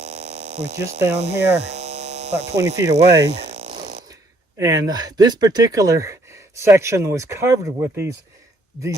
Was just down here, about 20 feet away. And this particular section was covered with these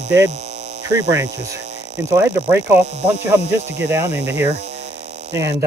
dead tree branches. And so I had to break off a bunch of them just to get down into here. And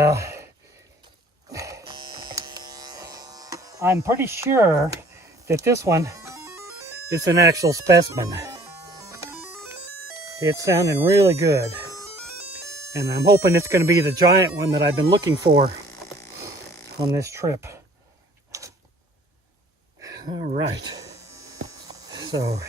I'm pretty sure that this one is an actual specimen. It's sounding really good. And I'm hoping it's going to be the giant one that I've been looking for on this trip. All right. So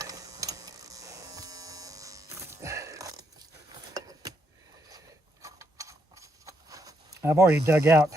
I've already dug out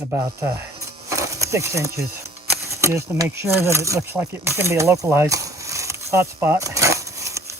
about 6 inches just to make sure that it looks like it was going to be a localized hot spot.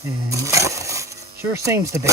And it sure seems to be.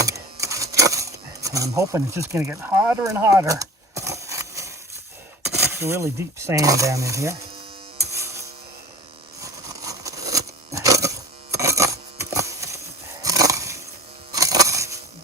I'm hoping it's just going to get hotter and hotter. It's a really deep sand down in here.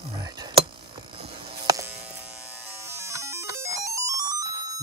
All right.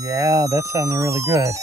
Yeah, that sounded really good.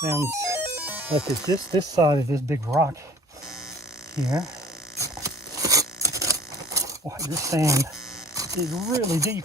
Sounds like it's just this side of this big rock here. Boy, this sand is really deep.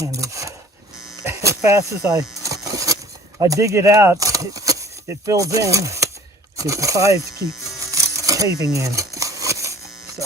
And as fast as I dig it out, it fills in because the sides keep caving in. So.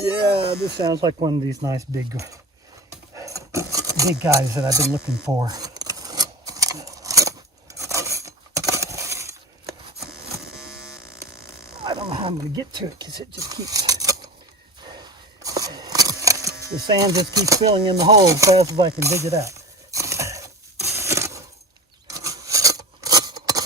Yeah, this sounds like one of these nice big guys that I've been looking for. I don't know how I'm going to get to it because it just keeps The sand just keeps filling in the hole as fast as I can dig it out.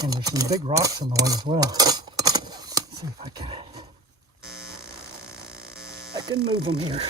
And there's some big rocks in the way as well. Let's see if I can move them here.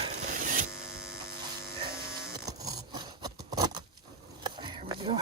There we go.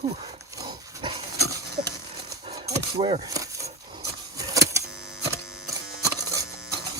Whew. I swear.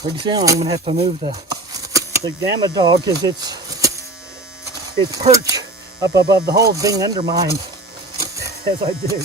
Pretty soon I'm going to have to move the gammaDog because its perch up above the hole is being undermined as I dig.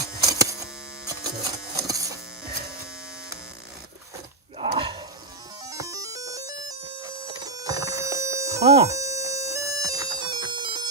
Huh.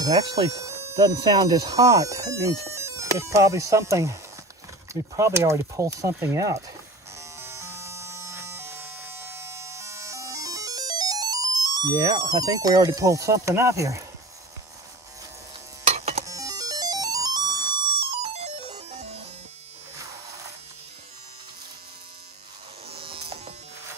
It actually doesn't sound as hot. That means it's probably something, we probably already pulled something out. Yeah, I think we already pulled something out here.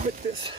Put this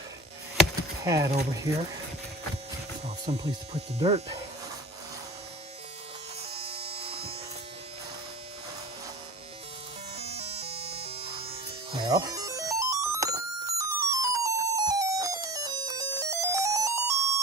pad over here. Oh, someplace to put the dirt. Well,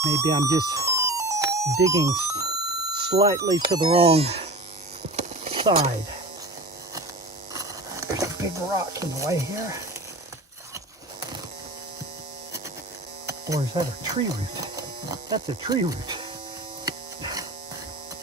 maybe I'm just digging slightly to the wrong side. There's a big rock in the way here. Or is that a tree root? That's a tree root.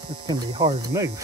It's going to be hard to move.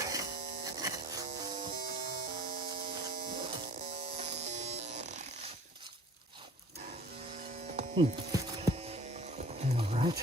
All right.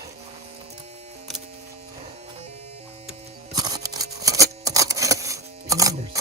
And there's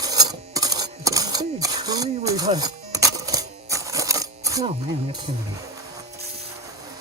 a big tree root. Oh man, that's going to be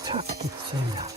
tough to get the sand out.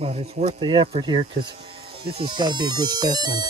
But it's worth the effort here because this has got to be a good specimen.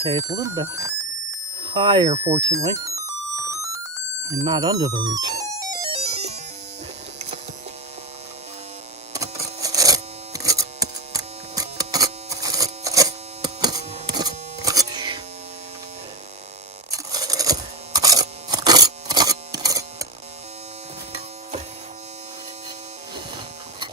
Okay, it's a little bit higher, fortunately, and not under the root.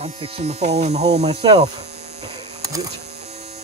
I'm fixing to fall in the hole myself.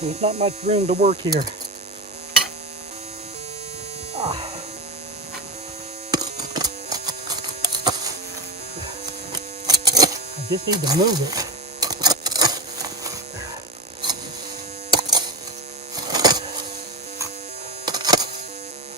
There's not much room to work here. I just need to move it.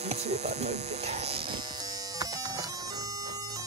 Let's see if I moved it.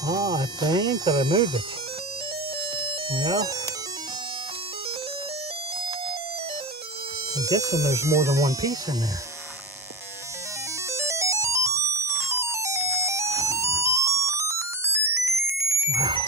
Oh, I think that I moved it. Well, I'm guessing there's more than one piece in there. Wow.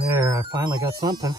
There, I finally got something.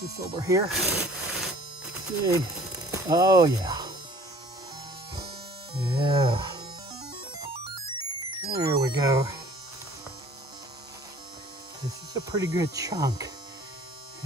This over here. Big. Oh yeah. Yeah. There we go. This is a pretty good chunk.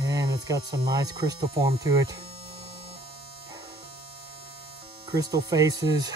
And it's got some nice crystal form to it. Crystal faces.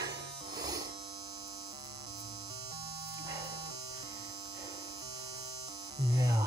Yeah.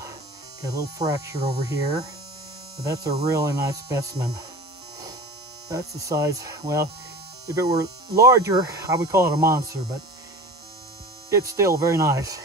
Got a little fracture over here, but that's a really nice specimen. That's the size, well, if it were larger, I would call it a monster, but it's still very nice.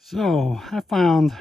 So I found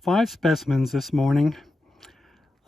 5 specimens this morning.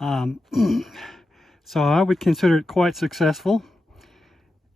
So I would consider it quite successful.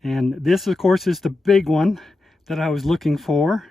And this, of course, is the big one that I was looking for.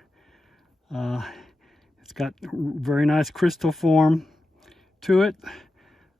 It's got very nice crystal form to it.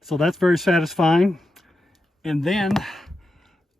So that's very satisfying. And then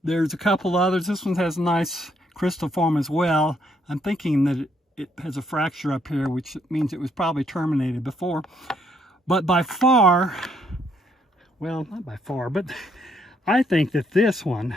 there's a couple others. This one has a nice crystal form as well. I'm thinking that it has a fracture up here, which means it was probably terminated before. But by far, well, not by far, but I think that this one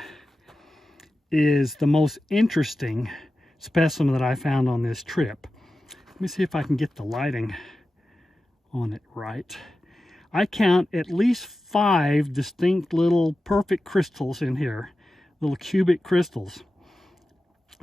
is the most interesting specimen that I found on this trip. Let me see if I can get the lighting on it right. I count at least 5 distinct little perfect crystals in here, little cubic crystals.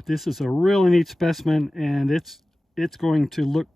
This is a really neat specimen, and it's going to look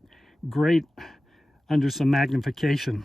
great under some magnification.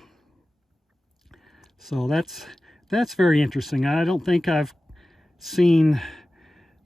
So that's very interesting. I don't think I've seen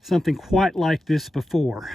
something quite like this before.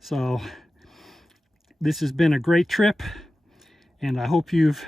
So this has been a great trip, and I hope you've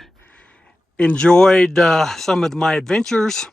enjoyed some of my adventures.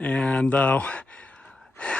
And I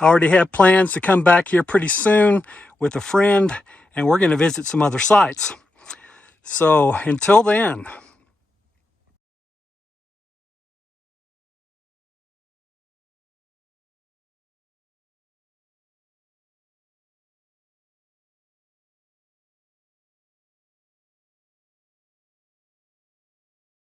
already have plans to come back here pretty soon with a friend, and we're going to visit some other sites. So until then,